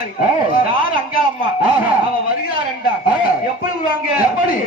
யார் அங்காளம்மா அவ வருகிறார் என்றா எப்படி வருவாங்க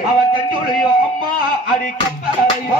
அவ கஞ்சோலியோ அம்மா அடி கப்பாரையோ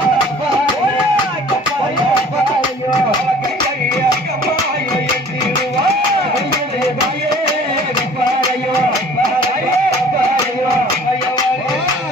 கப்பாரையோ அவ கையோ கப்பாரையோ எந்திடுவா கையோ கப்பாரையோ கப்பாரையோ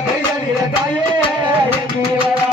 கையோ தாயே எந்திடுவா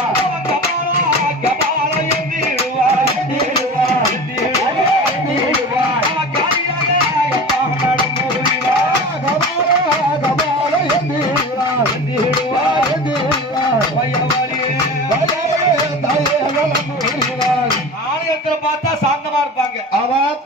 பார்த்தா சாந்தமா இருப்பாங்க.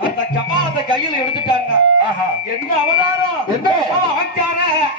அந்த கபாலத்தை கையில் எடுத்துட்டாங்க. என்ன அவதாரம்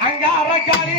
அங்கார காளி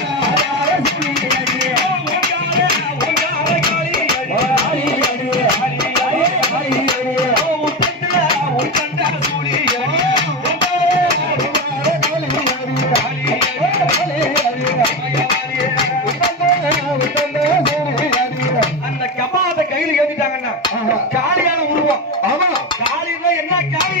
காளியான உருவம். ஆமா காளினா என்ன காளி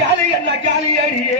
காளி என்ன காளி அடியே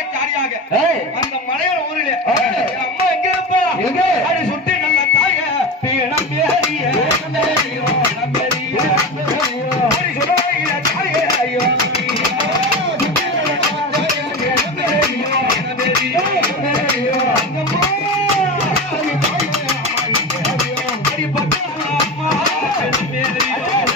அந்த மலையோட ஊரிலே அம்மா எங்க இருப்பா அது சுட்டி நல்ல தாய பீடம் ஏறிய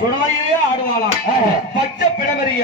சுடலையிலே ஆடுவாளாம் பச்சை பிடவரிய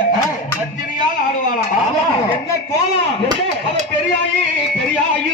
அத்தினியால் ஆடுவாளாம் என்ன கோலம் அவ பெரியாயி பெரியாயி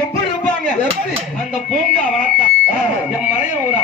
எப்படி இருப்பாங்க அந்த பூங்கா வளர்த்தா என் மலைய ஊரா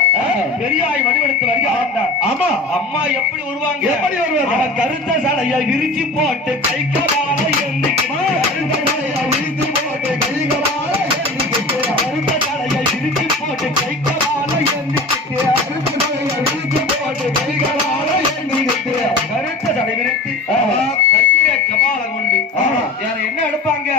பெரியாய் வடிவெடுத்து வருகிறார். ஆமா அம்மா எப்படி வருவாங்க எப்படி வருவாங்க கருத்த சாலையை விரிச்சு போட்டு கைகளால விரிச்சு போட்டு கருத்த சாலையை விரிச்சு போட்டு கைகளால கருத்த சடை விரித்து கையில கபால கொண்டு வேற என்ன எடுப்பாங்க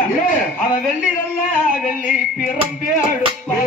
அவன் வெள்ளி நல்ல வெள்ளி பிரம்பே எடுப்பா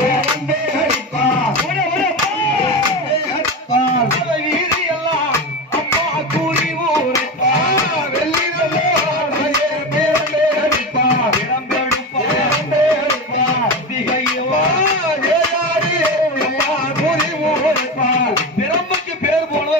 வீதி எல்லாம் அம்மா கூறி ஊருப்பா வெள்ளி பிரம்புக்கு பேர் போனவ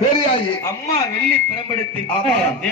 பெரியாயி அம்மா வெள்ளி பிரம்பெடுத்து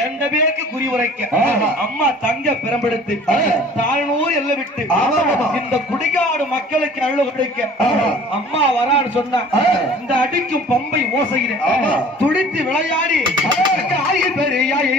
எந்த பேருக்கு குறி உரைக்க அம்மா தங்க பிரம்பெடுத்து தாழ்நூறு எல்ல விட்டு இந்த குடிகாடு மக்களுக்கு அழுவ கிடைக்க அம்மா வரான்னு சொன்னா இந்த அடிக்கும் பம்பை ஓசையில துடித்து விளையாடி பெரியாய்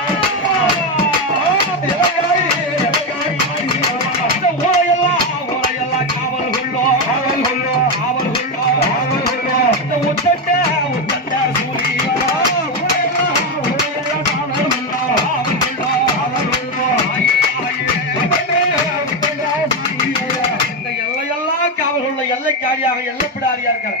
காலியாக எல்லப்பிடாரியா இருக்காரு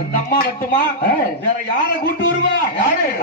அந்த அம்மா மட்டுமா வேற யார கூட்டு வருவா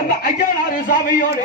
அந்த ஐயனாரு சாமியோடு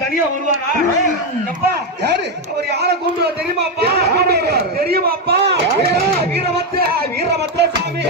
தனியா வருவாரா யாரு அவர் யார கூண்டு தெரியுமாப்பா தெரியுமாப்பா வீரபத்ர சாமி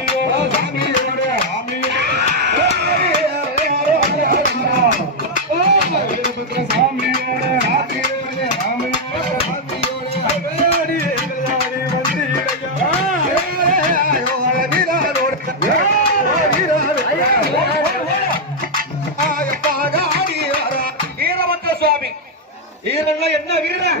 வீரன் என்ன வீரன்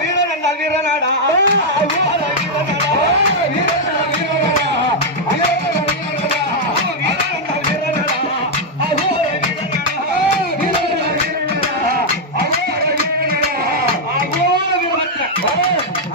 வீரன் என்ன வீரனாடா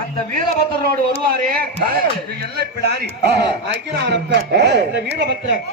அந்த வீரபத்ரனோடு வருவாரே எல்லை பிடாரி அகிலாரப்ப இந்த வீரபத்ரன்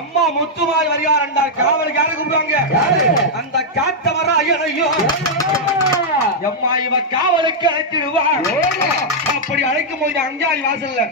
அம்மா முத்துமாய் வரியார் என்றார் காவலுக்கு யாரை கூப்பிடுவாங்க அந்த காத்த வர ஐயனையோ எம்மா இவ காவலுக்கு அழைத்திடுவான் அப்படி அழைக்கும் போது அஞ்சாடி வாசல்ல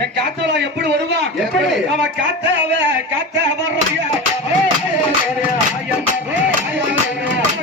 என் காத்தவரா எப்படி வருவா அவ காத்த வர்ற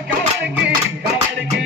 காவலுக்கு காவலுக்கு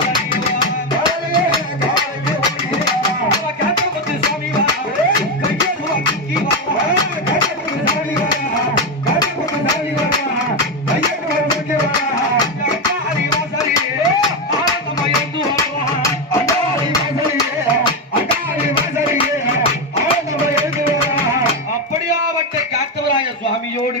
சுவாமியோடு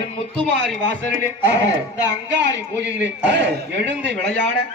என் முத்துமாரி வாசலிலே இந்த அங்காளி பூஜையிலே எழுந்து விளையாட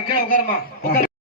கீழே உட்காருமா